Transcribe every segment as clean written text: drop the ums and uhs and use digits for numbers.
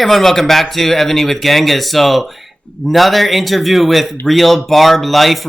Hey everyone, welcome back to Evony with Genghis. So another interview with real Barb Life.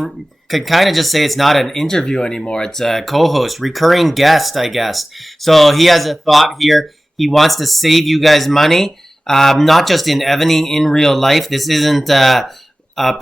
Could kind of just say it's not an interview anymore. It's a co-host, recurring guest, I guess. So he has a thought here. He wants to save you guys money, not just in Evony, in real life. This isn't a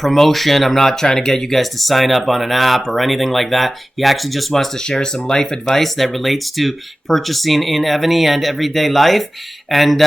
promotion. I'm not trying to get you guys to sign up on an app or anything like that. He actually just wants to share some life advice that relates to purchasing in Evony and everyday life. And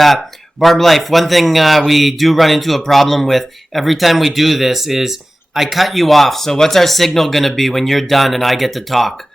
Barb Life, one thing we do run into a problem with every time we do this is I cut you off. So what's our signal going to be when you're done and I get to talk?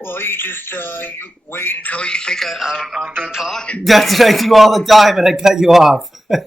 Well, you just you wait until you think I'm done talking. That's what I do all the time, and I cut you off. Okay,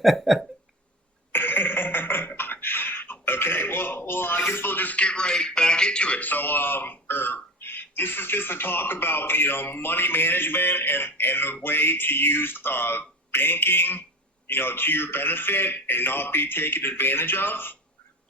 well, I guess we'll just get right back into it. So, this is just a talk about money management and the way to use banking to your benefit and not be taken advantage of.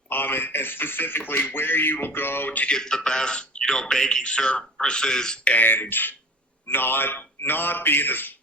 And specifically where you will go to get the best banking services and not be in this.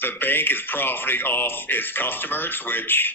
The bank is profiting off its customers, which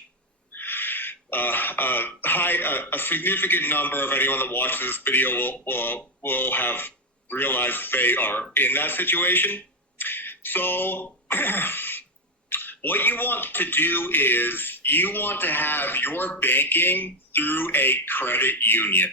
a significant number of anyone that watches this video will have realized they are in that situation. So what you want to do is you want to have your banking through a credit union.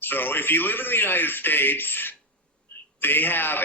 So if you live in the United States,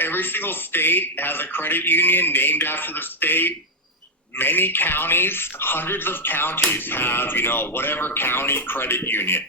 every single state has a credit union named after the state. Many counties, hundreds of counties have, whatever county credit union.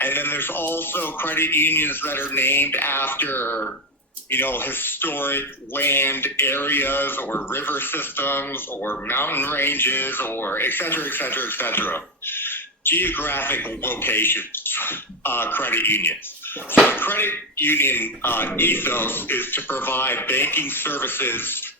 And then there's also credit unions that are named after, historic land areas or river systems or mountain ranges or et cetera, et cetera, et cetera. Geographic locations, credit unions. So the credit union ethos is to provide banking services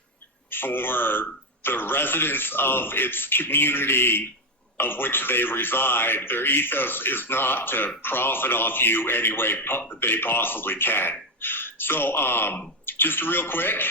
for the residents of its community of which they reside. Their ethos is not to profit off you any way they possibly can. So just real quick,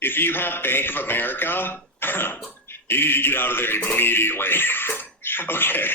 if you have Bank of America, you need to get out of there immediately. Okay.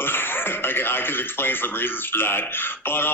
I could explain some reasons for that. But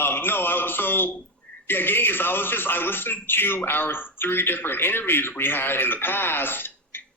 Genghis, I listened to our 3 different interviews we had in the past,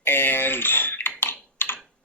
and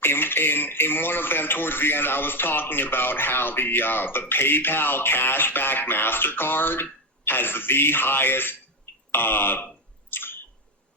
in one of them towards the end, I was talking about how the PayPal Cashback MasterCard has the highest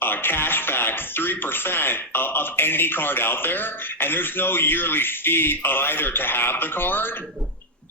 cashback, 3% of any card out there, and there's no yearly fee either to have the card.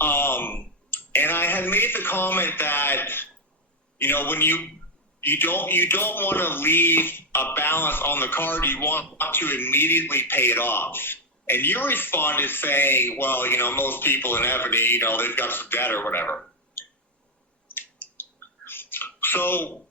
And I had made the comment that when you don't want to leave a balance on the card, you want to immediately pay it off. And you responded saying, well, most people in Evony, they've got some debt or whatever. So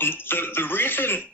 the reason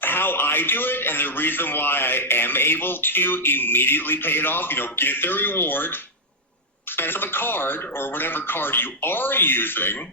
how I do it and the reason why I am able to immediately pay it off, get the reward, expense of the card or whatever card you are using,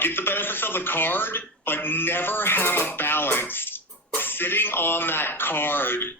get the benefits of the card, but never have a balance sitting on that card's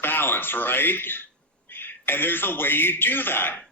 balance, right? And there's a way you do that.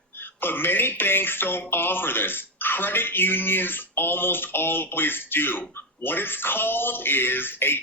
But many banks don't offer this. Credit unions almost always do. What it's called is a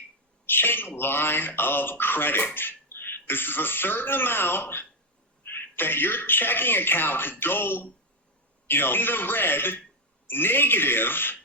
checking line of credit. This is a certain amount that your checking account could go, in the red, negative,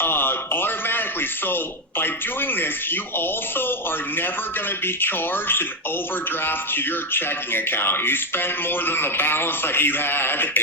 automatically. So by doing this, you also are never going to be charged an overdraft to your checking account. You spent more than the balance that you had, and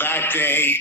that day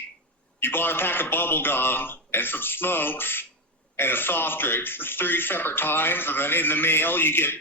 you bought a pack of bubble gum and some smokes and a soft drink 3 separate times, and then in the mail you get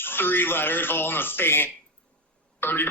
3 letters all in the same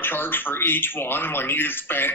charge for each one when you spent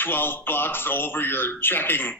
$12 over your checking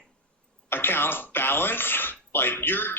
account's balance. Like you're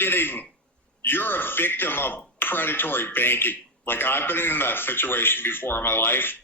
a victim of predatory banking. Like I've been in that situation before in my life.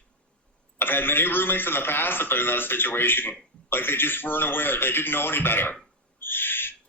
I've had many roommates in the past that have been in that situation. Like they just weren't aware. They didn't know any better.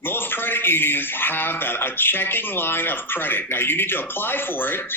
Most credit unions have that, a checking line of credit. Now, you need to apply for it.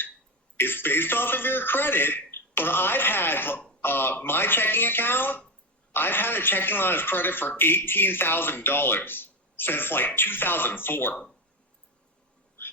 It's based off of your credit, but I've had my checking account, I've had a checking line of credit for $18,000 since like 2004.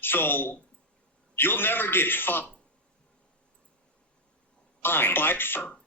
So you'll never get fined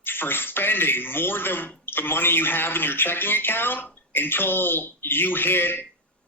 for spending more than the money you have in your checking account until you hit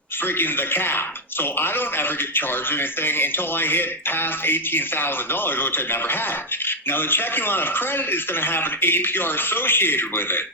freaking the cap. So I don't ever get charged anything until I hit past $18,000, which I never had. Now, the checking line of credit is going to have an APR associated with it.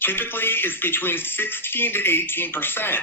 Typically, it's between 16 to 18%.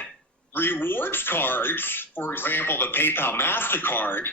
Rewards cards, for example, the PayPal MasterCard,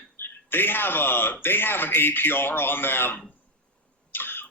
they have an APR on them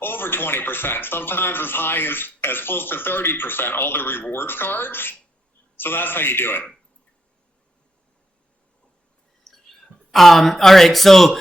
over 20%, sometimes as high as close to 30%, all the rewards cards. So that's how you do it. All right. So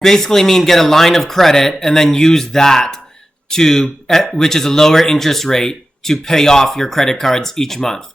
basically mean get a line of credit and then use that to, which is a lower interest rate, to pay off your credit cards each month.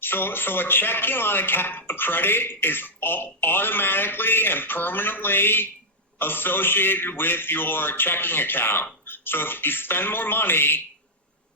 So a checking line of credit is automatically and permanently associated with your checking account. So if you spend more money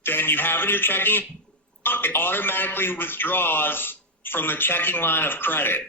than you have in your checking, it automatically withdraws from the checking line of credit.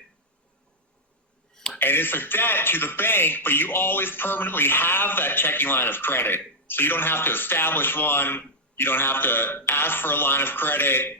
And it's a debt to the bank, but you always permanently have that checking line of credit. So you don't have to establish one. You don't have to ask for a line of credit.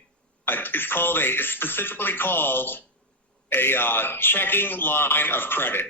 It's specifically called a checking line of credit.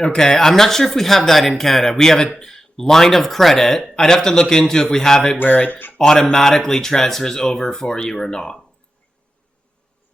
Okay. I'm not sure if we have that in Canada. We have a line of credit. I'd have to look into if we have it where it automatically transfers over for you or not.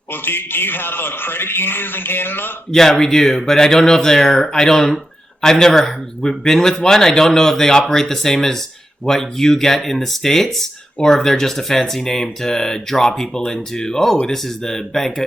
Well, do you have credit unions in Canada? Yeah, we do, but I don't know if I've never been with one. I don't know if they operate the same as what you get in the States, or if they're just a fancy name to draw people into, oh, this is the bank,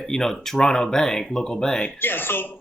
Toronto bank, local bank. Yeah, so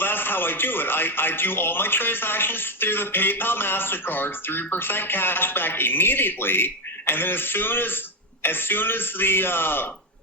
that's how I do it. I do all my transactions through the PayPal MasterCard, 3% cash back immediately, and then as soon as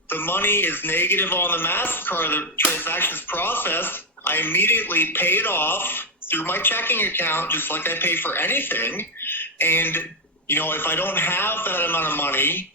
the money is negative on the MasterCard, the transaction's processed, I immediately pay it off through my checking account, just like I pay for anything. And, if I don't have that amount of money,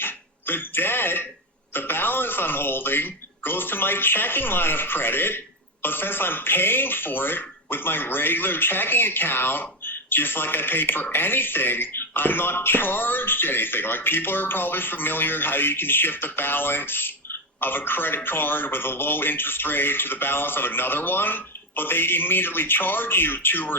the debt, the balance I'm holding, goes to my checking line of credit. But since I'm paying for it with my regular checking account, just like I pay for anything, I'm not charged anything. Like, people are probably familiar how you can shift the balance of a credit card with a low interest rate to the balance of another one, but they immediately charge you 2 or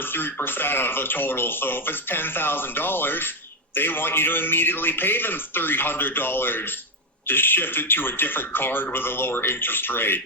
3% of the total. So if it's $10,000, they want you to immediately pay them $300 to shift it to a different card with a lower interest rate.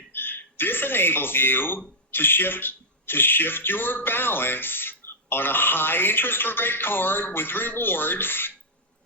This enables you to shift your balance on a high interest rate card with rewards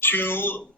to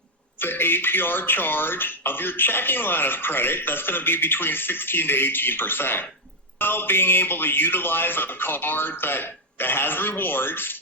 the APR charge of your checking line of credit. That's going to be between 16 to 18%. Now, being able to utilize a card that has rewards,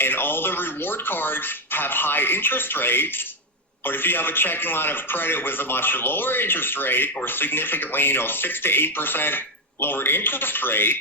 and all the reward cards have high interest rates, but if you have a checking line of credit with a much lower interest rate, or significantly, 6 to 8% lower interest rate,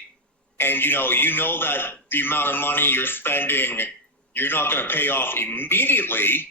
and you know that the amount of money you're spending, you're not going to pay off immediately.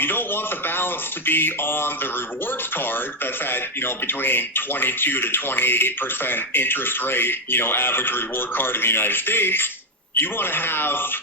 You don't want the balance to be on the rewards card that's at, between 22 to 28% interest rate, average reward card in the United States. You want to have,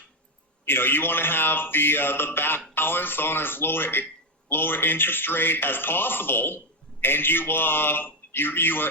the balance on as lower interest rate as possible. And you are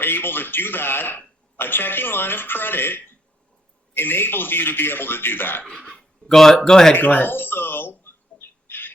able to do that. A checking line of credit enables you to be able to do that. Go ahead.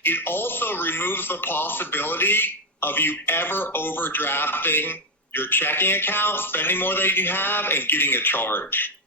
It also removes the possibility of you ever overdrafting your checking account, spending more than you have, and getting a charge.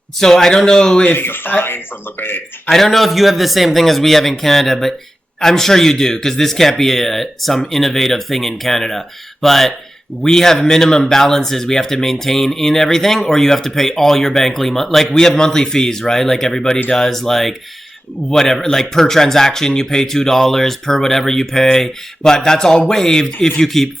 So I don't know if a fine from the bank. I don't know if you have the same thing as we have in Canada, but I'm sure you do, because this can't be some innovative thing in Canada. But we have minimum balances we have to maintain in everything, or you have to pay all your bank like we have monthly fees, right? Like everybody does. Like whatever, like per transaction, you pay $2 per whatever you pay, but that's all waived if you keep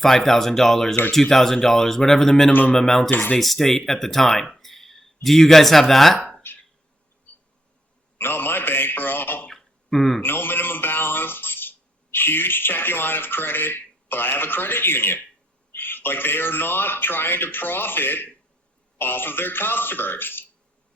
$5,000 or $2,000, whatever the minimum amount is they state at the time. Do you guys have that? Not my bank, bro. No minimum balance, huge checking line of credit, but I have a credit union. Like, they are not trying to profit off of their customers.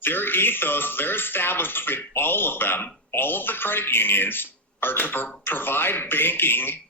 Their ethos, their establishment, all of them, all of the credit unions are to provide banking,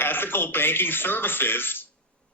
ethical banking services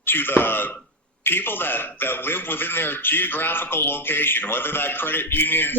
to the people that live within their geographical location, whether that credit union's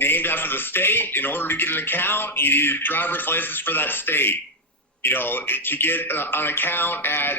named after the state. In order to get an account, you need a driver's license for that state. To get an account at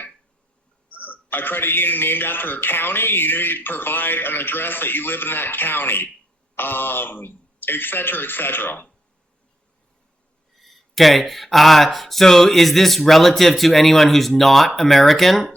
a credit union named after a county, you need to provide an address that you live in that county, et cetera, et cetera. Okay. So is this relative to anyone who's not American?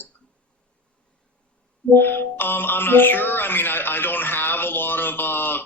I'm not sure. I mean, I don't have a lot of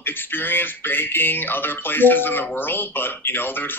experience banking other places in the world, but there's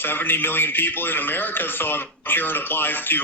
70 million people in America, so I'm sure it applies to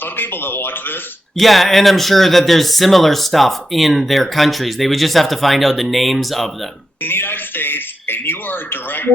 some people that watch this. Yeah, and I'm sure that there's similar stuff in their countries. They would just have to find out the names of them. In the United States, and you are a direct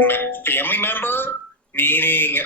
family member, meaning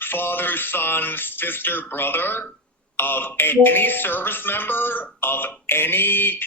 father, son, sister, brother, of any service member of any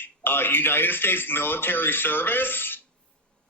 United States military service,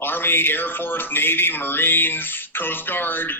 Army, Air Force, Navy, Marines, Coast Guard,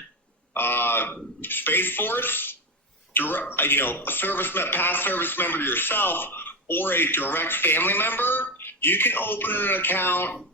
Space Force, a past service member yourself, or a direct family member, you can open an account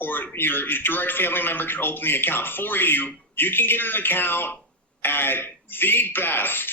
or your direct family member can open the account for you. You can get an account at the best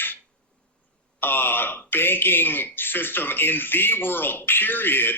banking system in the world, period,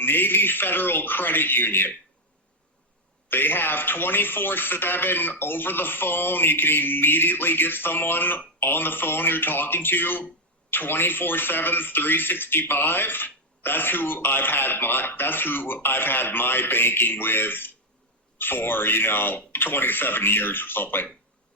Navy Federal Credit Union. They have 24/7 over the phone. You can immediately get someone on the phone you're talking to 24/7, 365. That's who I've had my banking with for, 27 years or something.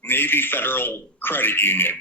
Navy Federal Credit Union.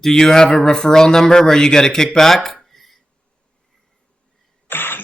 Do you have a referral number where you get a kickback?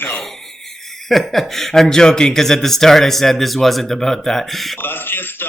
No. I'm joking, because at the start I said this wasn't about that. That's just,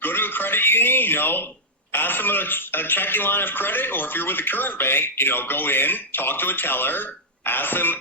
go to a credit union, ask them a checking line of credit, or if you're with the current bank, go in, talk to a teller, ask them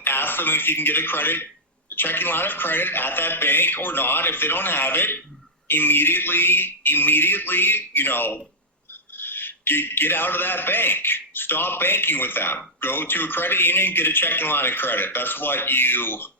if you can get a checking line of credit at that bank or not. If they don't have it, immediately, get out of that bank. Stop banking with them. Go to a credit union, get a checking line of credit. That's what you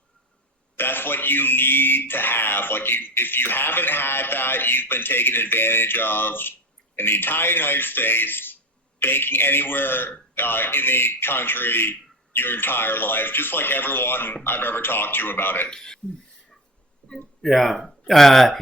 need to have. Like, if you haven't had that, you've been taken advantage of in the entire United States, banking anywhere in the country your entire life, just like everyone I've ever talked to about it. Yeah.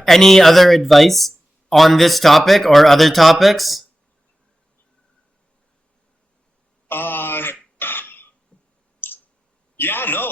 Any other advice on this topic or other topics?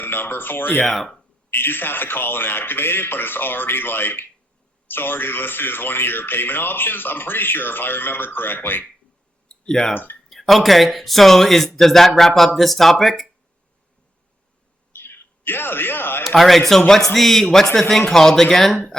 Number for it. Yeah. You just have to call and activate it, but it's already listed as one of your payment options. I'm pretty sure, if I remember correctly. Yeah. Okay. So does that wrap up this topic? Yeah. All right. So what's the thing called again?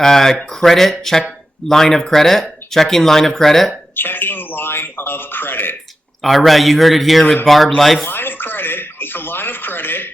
Credit check line of credit, checking line of credit. Checking line of credit. All right. You heard it here with Barb Life. Line of credit. It's a line of credit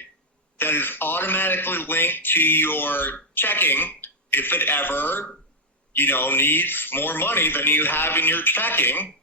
that is automatically linked to your checking if it ever, needs more money than you have in your checking.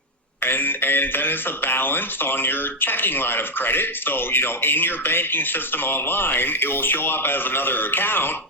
And then it's a balance on your checking line of credit. So, in your banking system online, it will show up as another account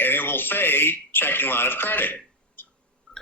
and it will say checking line of credit.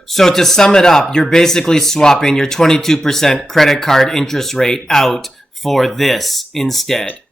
So to sum it up, you're basically swapping your 22% credit card interest rate out for this instead.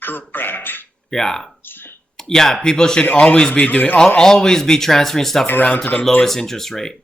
Correct. Yeah. Yeah, people should always be transferring stuff around to the lowest interest rate.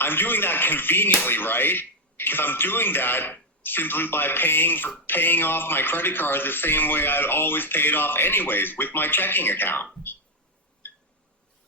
I'm doing that conveniently, right? Because I'm doing that simply by paying off my credit card the same way I'd always pay it off anyways, with my checking account.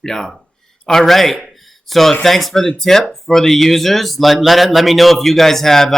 Yeah. All right. So thanks for the tip for the users. Let me know if you guys have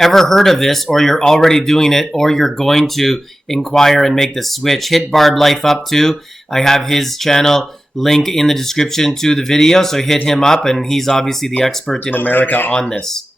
ever heard of this, or you're already doing it, or you're going to inquire and make the switch. Hit Barb Life up too. I have his channel link in the description to the video, so hit him up, and he's obviously the expert in America on this.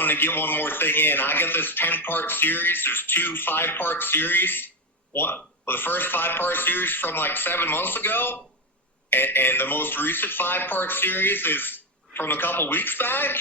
I'm going to get one more thing in. I got this 10-part series. There's 2 5-part series. The first 5-part series from like 7 months ago, and the most recent 5-part series is from a couple weeks back.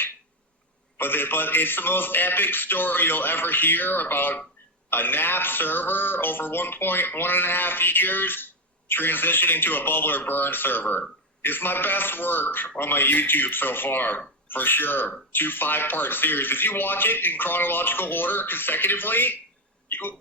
But it's the most epic story you'll ever hear about a NAP server over 1.5 years transitioning to a bubbler burn server. It's my best work on my YouTube so far, for sure. 2 5-part series. If you watch it in chronological order consecutively,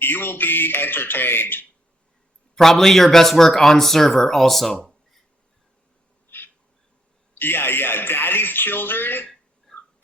you will be entertained. Probably your best work on server also. Yeah. Daddy's Children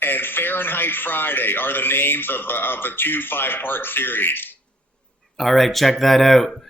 and Fahrenheit Friday are the names of the 2 5-part series. All right, check that out.